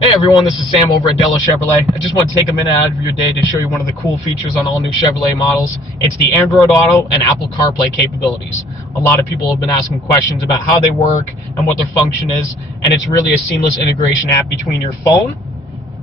Hey everyone, this is Sam over at Della Chevrolet. I just want to take a minute out of your day to show you one of the cool features on all new Chevrolet models. It's the Android Auto and Apple CarPlay capabilities. A lot of people have been asking questions about how they work and what their function is, and it's really a seamless integration app between your phone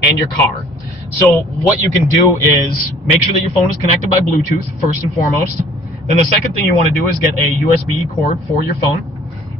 and your car. So what you can do is make sure that your phone is connected by Bluetooth, first and foremost. Then the second thing you want to do is get a USB cord for your phone.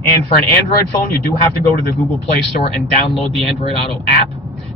And for an Android phone, you do have to go to the Google Play Store and download the Android Auto app.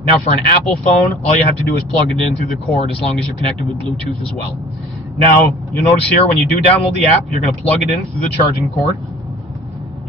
Now for an Apple phone, all you have to do is plug it in through the cord as long as you're connected with Bluetooth as well. Now, you'll notice here when you do download the app, you're going to plug it in through the charging cord.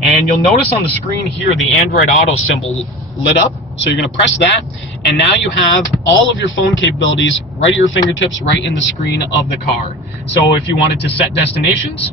And you'll notice on the screen here the Android Auto symbol lit up. So you're going to press that, and now you have all of your phone capabilities right at your fingertips, right in the screen of the car. So if you wanted to set destinations,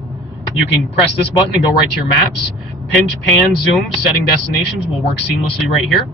you can press this button and go right to your maps. Pinch, pan, zoom, setting destinations will work seamlessly right here.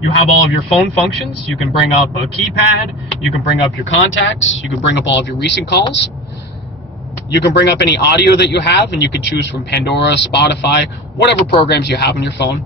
You have all of your phone functions. You can bring up a keypad, you can bring up your contacts, you can bring up all of your recent calls. You can bring up any audio that you have, and you can choose from Pandora, Spotify, whatever programs you have on your phone.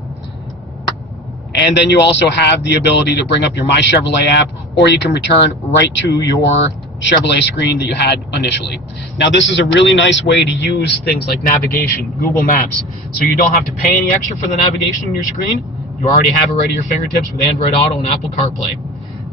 And then you also have the ability to bring up your My Chevrolet app, or you can return right to your Chevrolet screen that you had initially. Now this is a really nice way to use things like navigation, Google Maps, so you don't have to pay any extra for the navigation on your screen. You already have it right at your fingertips with Android Auto and Apple CarPlay.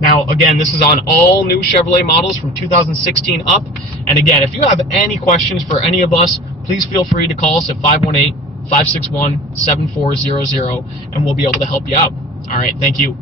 Now again, this is on all new Chevrolet models from 2016 up, and again, if you have any questions for any of us, please feel free to call us at 518-561-7400 and we'll be able to help you out. Alright, thank you.